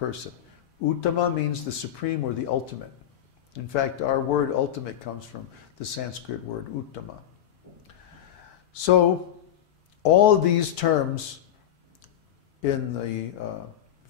person. Uttama means the supreme or the ultimate. In fact, our word ultimate comes from the Sanskrit word uttama. So, all of these terms in the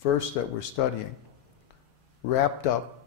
verse that we're studying, wrapped up,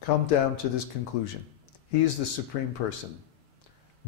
come down to this conclusion. He is the supreme person.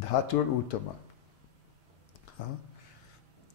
Dhatur uttama.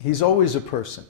He's always a person.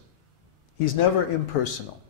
He's never impersonal.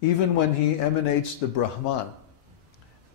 Even when he emanates the Brahman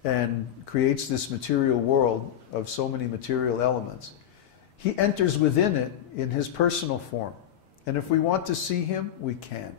and creates this material world of so many material elements, he enters within it in his personal form. And if we want to see him, we can.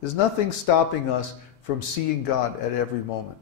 There's nothing stopping us from seeing God at every moment.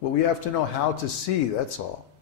Well, we have to know how to see, that's all.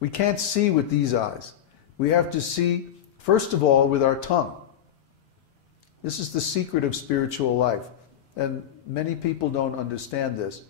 We can't see with these eyes. We have to see, first of all, with our tongue. This is the secret of spiritual life. And many people don't understand this.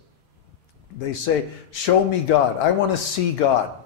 They say, show me God. I want to see God.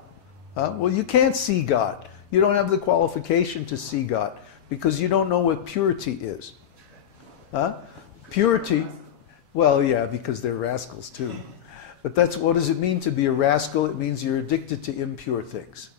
Well, you can't see God. You don't have the qualification to see God because you don't know what purity is. Purity, well, yeah, because they're rascals too. But that's, what does it mean to be a rascal? It means you're addicted to impure things.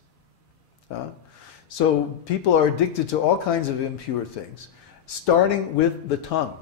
So people are addicted to all kinds of impure things, starting with the tongue.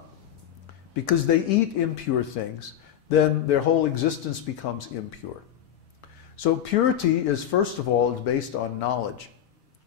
Because they eat impure things, then their whole existence becomes impure. So purity is, first of all, is based on knowledge.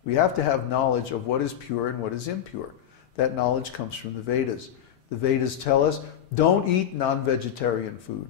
We have to have knowledge of what is pure and what is impure. That knowledge comes from the Vedas. The Vedas tell us, don't eat non-vegetarian food.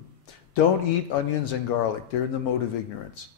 Don't eat onions and garlic. They're in the mode of ignorance.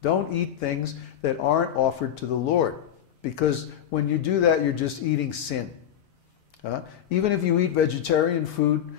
Don't eat things that aren't offered to the Lord. Because when you do that, you're just eating sin. Even if you eat vegetarian food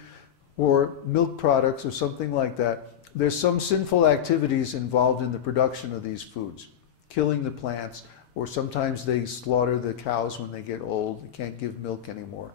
or milk products or something like that, there's some sinful activities involved in the production of these foods. Killing the plants, or sometimes they slaughter the cows when they get old. They can't give milk anymore.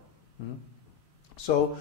So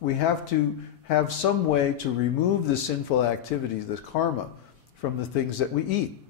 we have to have some way to remove the sinful activities, the karma, from the things that we eat.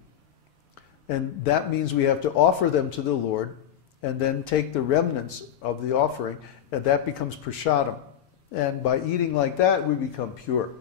And that means we have to offer them to the Lord and then take the remnants of the offering, and that becomes prasadam. And by eating like that, we become pure,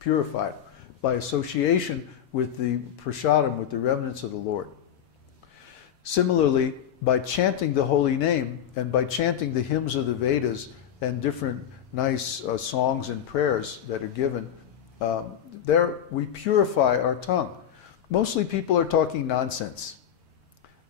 purified, by association with the prasadam, with the remnants of the Lord. Similarly, by chanting the holy name and by chanting the hymns of the Vedas and different nice songs and prayers that are given, there we purify our tongue. Mostly people are talking nonsense.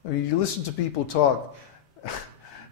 I mean, you listen to people talk,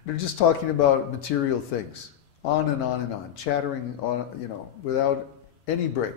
they're just talking about material things, on and on and on, chattering on, without any break.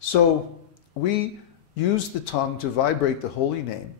So we use the tongue to vibrate the holy name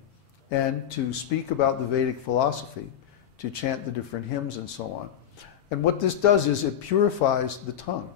and to speak about the Vedic philosophy, to chant the different hymns and so on. And what this does is it purifies the tongue.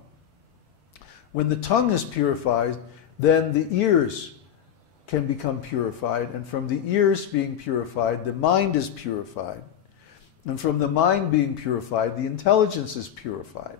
When the tongue is purified, then the ears can become purified, and from the ears being purified, the mind is purified. And from the mind being purified, the intelligence is purified.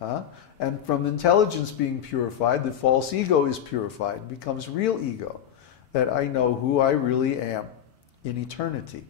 And from the intelligence being purified, the false ego is purified, becomes real ego, that I know who I really am in eternity,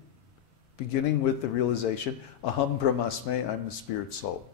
beginning with the realization, aham brahmasmi, I'm the spirit soul.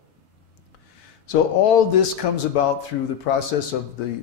So all this comes about through the process of the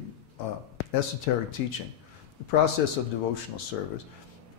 esoteric teaching, the process of devotional service,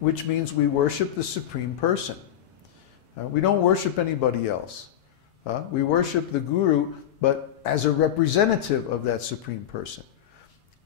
which means we worship the Supreme Person. We don't worship anybody else. We worship the Guru, but as a representative of that Supreme Person.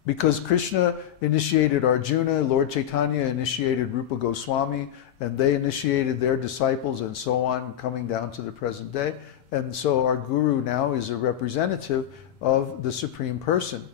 Because Krishna initiated Arjuna, Lord Chaitanya initiated Rupa Goswami, and they initiated their disciples and so on, coming down to the present day. And so our Guru now is a representative of the Supreme Person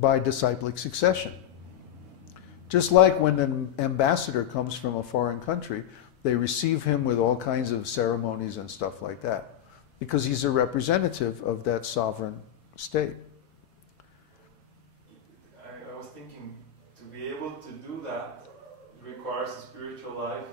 by disciplic succession. Just like when an ambassador comes from a foreign country, they receive him with all kinds of ceremonies and stuff like that, because he's a representative of that sovereign state. I was thinking, to be able to do that requires a spiritual life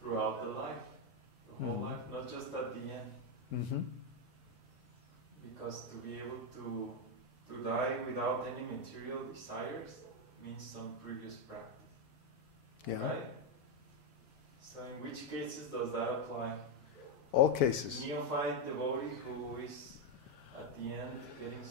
throughout the life, the whole life, not just at the end. Because to be able to die without any material desires means some previous practice. Yeah. Right? So in which cases does that apply? All cases. Neophyte devotee who is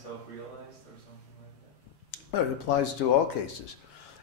self-realized or something like that? It applies to all cases.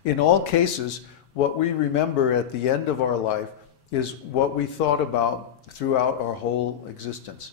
In all cases, what we remember at the end of our life is what we thought about throughout our whole existence.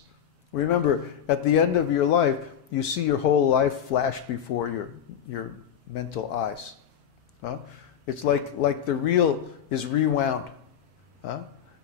Remember, at the end of your life, you see your whole life flash before your mental eyes. Huh? It's like the reel is rewound. Huh?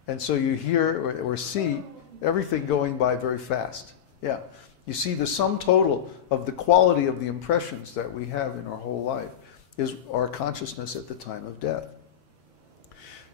And so you hear or see everything going by very fast. Yeah. You see the sum total of the quality of the impressions that we have in our whole life is our consciousness at the time of death.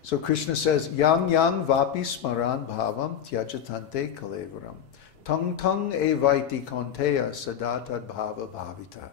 So Krishna says, Yang yang vapi smaran bhavam tyajatante kalevaram. Tung tung evaiti konteya sadatad bhava bhavita.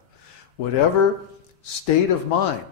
Whatever state of mind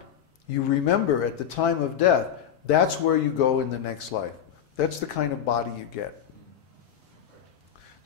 you remember at the time of death, that's where you go in the next life. That's the kind of body you get.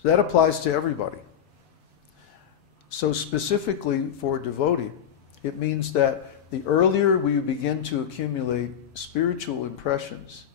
So that applies to everybody. So specifically for a devotee, it means that the earlier we begin to accumulate spiritual impressions,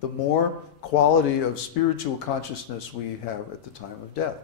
the more quality of spiritual consciousness we have at the time of death.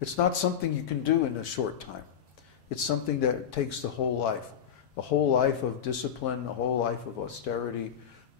It's not something you can do in a short time. It's something that takes the whole life of discipline, a whole life of austerity,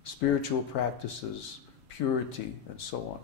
spiritual practices, purity, and so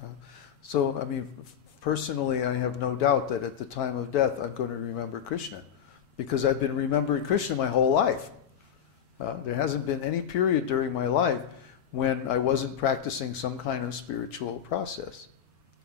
on. So, I mean, personally, I have no doubt that at the time of death, I'm going to remember Krishna, because I've been remembering Krishna my whole life. There hasn't been any period during my life when I wasn't practicing some kind of spiritual process.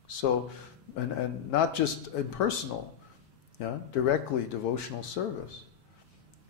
So, and not just impersonal, directly devotional service.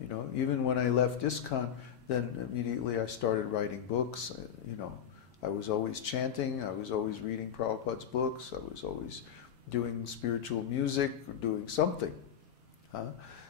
You know, even when I left ISKCON, then immediately I started writing books. You know, I was always chanting, I was always reading Prabhupada's books, I was always doing spiritual music or doing something.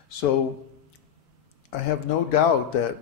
So I have no doubt that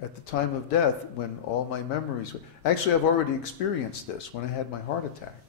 at the time of death, when all my memories... Actually, I've already experienced this when I had my heart attack.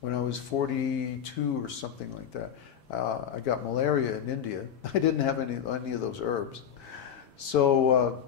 When I was 42 or something like that. I got malaria in India. I didn't have any of those herbs. So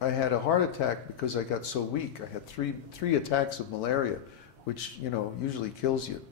I had a heart attack because I got so weak. I had three attacks of malaria, which, you know, usually kills you.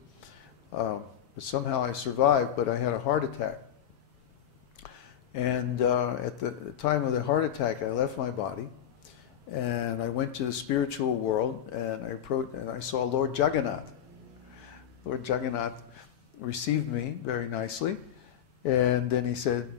But somehow I survived, but I had a heart attack. And at the time of the heart attack, I left my body, and I went to the spiritual world, and I saw Lord Jagannath. Lord Jagannath received me very nicely, and then he said,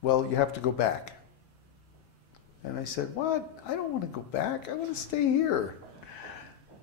well, you have to go back. And I said, what? I don't want to go back. I want to stay here.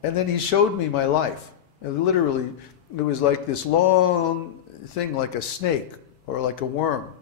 And then he showed me my life. And literally, it was like this long thing, like a snake or like a worm,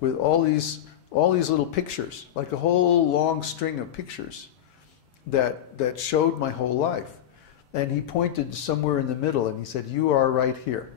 with all these little pictures, like a whole long string of pictures that showed my whole life. And he pointed somewhere in the middle, and he said, you are right here.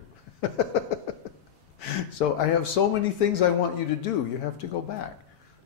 So I have so many things I want you to do. You have to go back.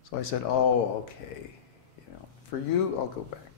So I said, oh, okay. You know, for you, I'll go back.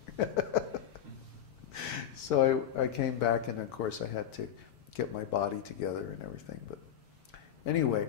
So I came back, and of course I had to get my body together and everything. But anyway,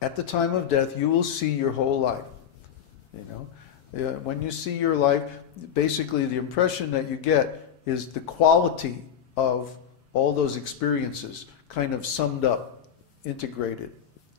at the time of death, you will see your whole life. You know, when you see your life, basically the impression that you get is the quality of all those experiences kind of summed up, integrated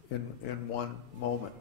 in one moment.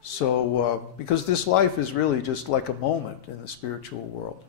So, because this life is really just like a moment in the spiritual world.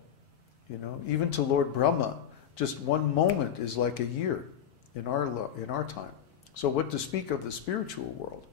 You know, even to Lord Brahma, just one moment is like a year in our time. So what to speak of the spiritual world?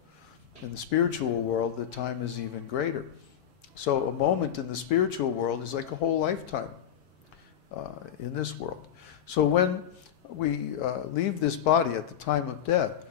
In the spiritual world, the time is even greater. So a moment in the spiritual world is like a whole lifetime in this world. So when we leave this body at the time of death,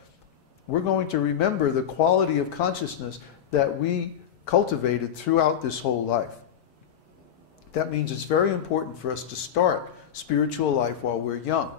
we're going to remember the quality of consciousness that we cultivated throughout this whole life. That means it's very important for us to start spiritual life while we're young.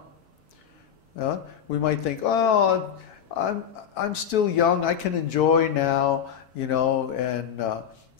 We might think, oh, I'm still young, I can enjoy now, you know, and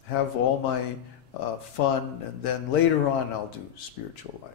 have all my fun, and then later on I'll do spiritual life.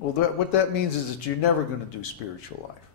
Well, what that means is that you're never going to do spiritual life.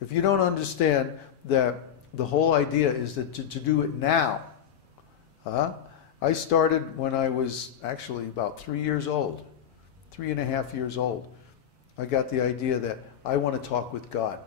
If you don't understand that the whole idea is that to do it now. I started when I was actually about 3 years old, 3.5 years old. I got the idea that I want to talk with God.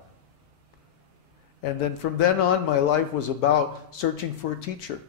And then from then on, my life was about searching for a teacher.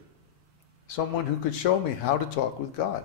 Someone who could show me how to talk with God.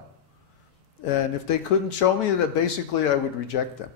And if they couldn't show me, that basically I would reject them.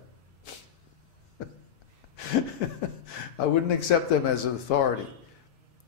I wouldn't accept them as an authority.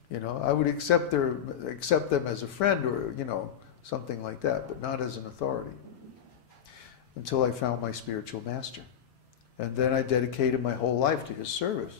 You know, I would accept them as a friend or, you know, something like that, but not as an authority. Until I found my spiritual master. And then I dedicated my whole life to his service.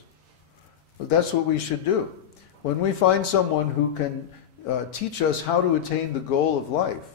But that's what we should do. When we find someone who can teach us how to attain the goal of life,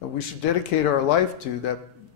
we should dedicate our life to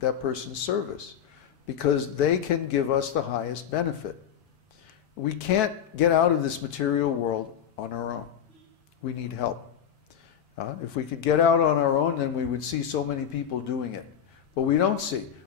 that person's service, because they can give us the highest benefit. We can't get out of this material world on our own. We need help. If we could get out on our own, then we would see so many people doing it. But we don't see.